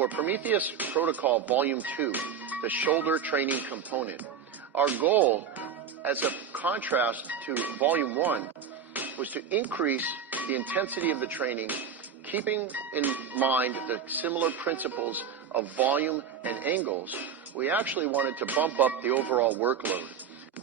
For Prometheus Protocol Volume 2, the shoulder training component, our goal, as a contrast to Volume 1, was to increase the intensity of the training, keeping in mind the similar principles of volume and angles. We actually wanted to bump up the overall workload.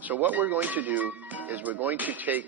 So what we're going to do is we're going to take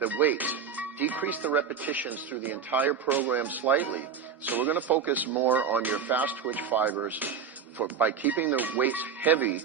the weights, decrease the repetitions through the entire program slightly. So we're going to focus more on your fast twitch fibers by keeping the weights heavy,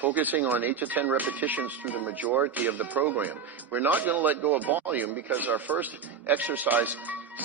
focusing on 8 to 10 repetitions through the majority of the program. We're not going to let go of volume because our first exercise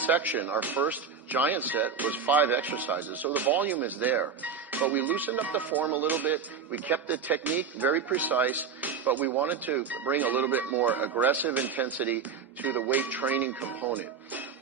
section, our first giant set, was 5 exercises. So the volume is there. But we loosened up the form a little bit. We kept the technique very precise, but we wanted to bring a little bit more aggressive intensity to the weight training component.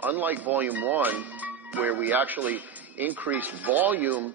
Unlike Volume 1, where we actually increased volume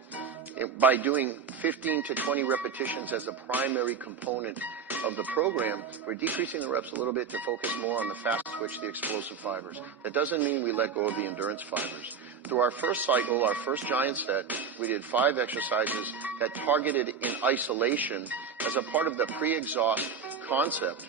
by doing 15 to 20 repetitions as the primary component of the program, we're decreasing the reps a little bit to focus more on the fast twitch, the explosive fibers. That doesn't mean we let go of the endurance fibers. Through our first cycle, our first giant set, we did 5 exercises that targeted in isolation as a part of the pre-exhaust concept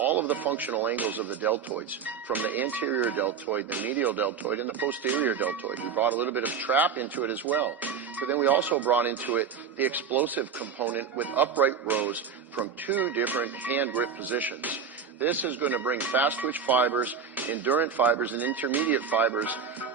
all of the functional angles of the deltoids, from the anterior deltoid, the medial deltoid, and the posterior deltoid. We brought a little bit of trap into it as well. But then we also brought into it the explosive component with upright rows from 2 different hand grip positions. This is going to bring fast twitch fibers, endurance fibers, and intermediate fibers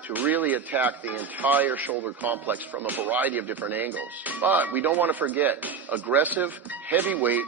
to really attack the entire shoulder complex from a variety of different angles. But we don't want to forget aggressive, heavyweight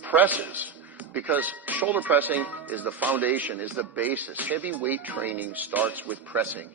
presses, because shoulder pressing is the foundation, is the basis. Heavyweight training starts with pressing.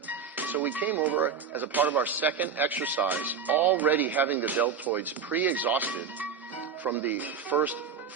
So we came over as a part of our second exercise, already having the deltoids pre-exhausted from the first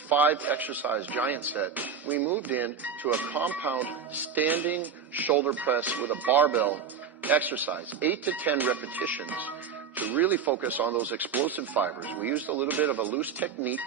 5 exercise giant set. We moved in to a compound standing shoulder press with a barbell exercise, 8 to 10 repetitions, to really focus on those explosive fibers. We used a little bit of a loose technique,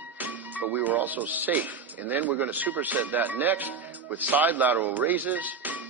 but we were also safe. And then we're going to superset that next with side lateral raises.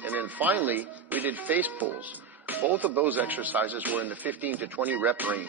And then finally, we did face pulls. Both of those exercises were in the 15 to 20 rep range.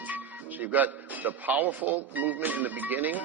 So you've got the powerful movement in the beginning,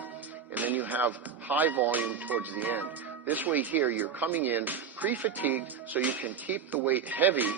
and then you have high volume towards the end. This way here, you're coming in pre-fatigued so you can keep the weight heavy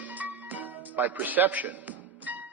by perception.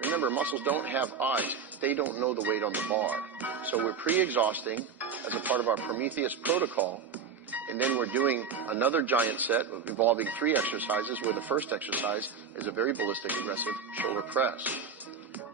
Remember, muscles don't have eyes. They don't know the weight on the bar. So we're pre-exhausting as a part of our Prometheus protocol, and then we're doing another giant set involving 3 exercises, where the first exercise is a very ballistic, aggressive shoulder press.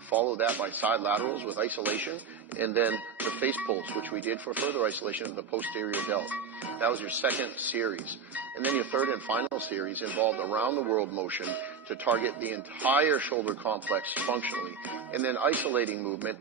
Follow that by side laterals with isolation, and then the face pulls, which we did for further isolation of the posterior delt. That was your second series. And then your third and final series involved around the world motion to target the entire shoulder complex functionally, and then isolating movement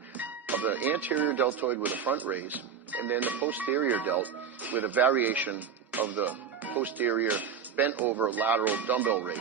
of the anterior deltoid with a front raise, and then the posterior delt with a variation of the posterior bent over lateral dumbbell raise.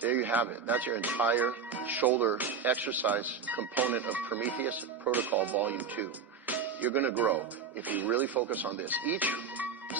There you have it. That's your entire shoulder exercise component of Prometheus Protocol Volume 2. You're going to grow if you really focus on this. Each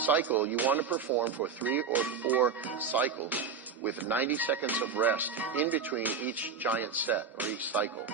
cycle you want to perform for 3 or 4 cycles with 90 seconds of rest in between each giant set or each cycle.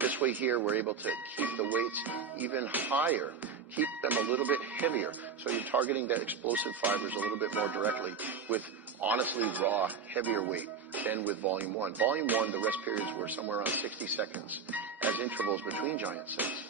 This way here, we're able to keep the weights even higher, keep them a little bit heavier. So you're targeting the explosive fibers a little bit more directly with honestly raw, heavier weight than with Volume 1. Volume 1, the rest periods were somewhere around 60 seconds as intervals between giant sets.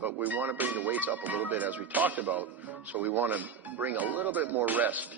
But we want to bring the weights up a little bit, as we talked about, so we want to bring a little bit more rest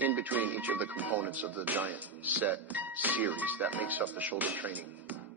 in between each of the components of the giant set series. That makes up the shoulder training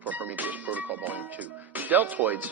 for Prometheus Protocol Volume 2. Deltoids,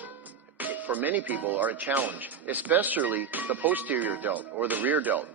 for many people, are a challenge, especially the posterior delt or the rear delt.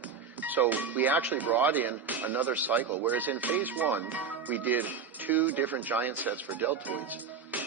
So we actually brought in another cycle, whereas in Phase 1, we did 2 different giant sets for deltoids.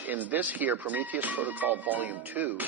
In this here, Prometheus Protocol Volume 2,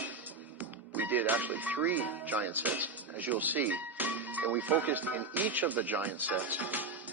we did actually 3 giant sets, as you'll see. And we focused in each of the giant sets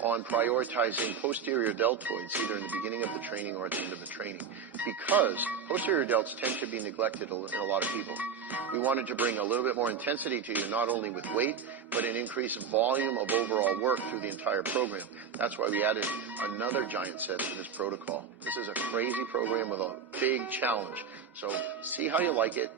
on prioritizing posterior deltoids, either in the beginning of the training or at the end of the training, because posterior delts tend to be neglected in a lot of people. We wanted to bring a little bit more intensity to you, not only with weight, but an increased volume of overall work through the entire program. That's why we added another giant set to this protocol. This is a crazy program with a big challenge. So see how you like it,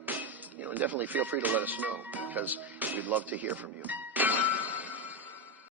and definitely feel free to let us know, because we'd love to hear from you.